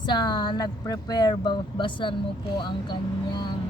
sa nag-prepare, basan mo po ang kanyang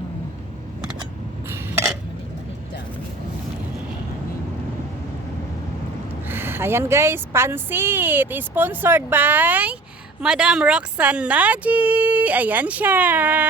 Ayan guys, pansit. Sponsored by Madam Roxanne Naji. Ayan siya.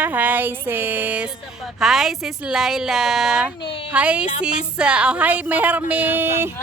Hi sis. Hi sis Laila. Hi sis. Hi Merme.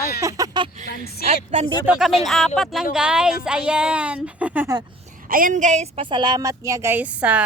At nandito kaming apat lang guys. Ayan. Ayan guys, pasalamat niya guys sa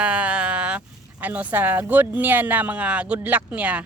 sa good niya na mga good luck niya.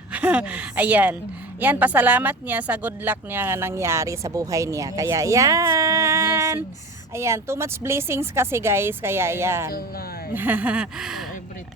Ayan. Yan, pasalamat niya sa good luck niya na nangyari sa buhay niya. Kaya yan. Ayan, too much blessings kasi guys. Kaya yan.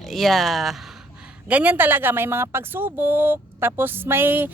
Yeah. Ganyan talaga, may mga pagsubok, tapos may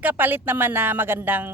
kapalit naman na magandang,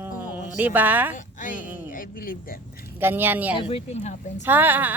'di ba? I believe that. Ganyan yan. everything happens.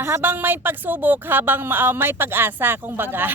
Habang may pagsubok, habang may pag-asa, kumbaga.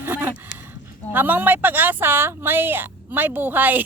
Habang may pag-asa, may buhay.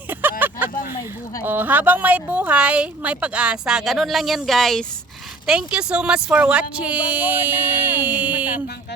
Habang may buhay. Habang may buhay, may pag-asa. Ganun lang yan, guys. Thank you so much for watching.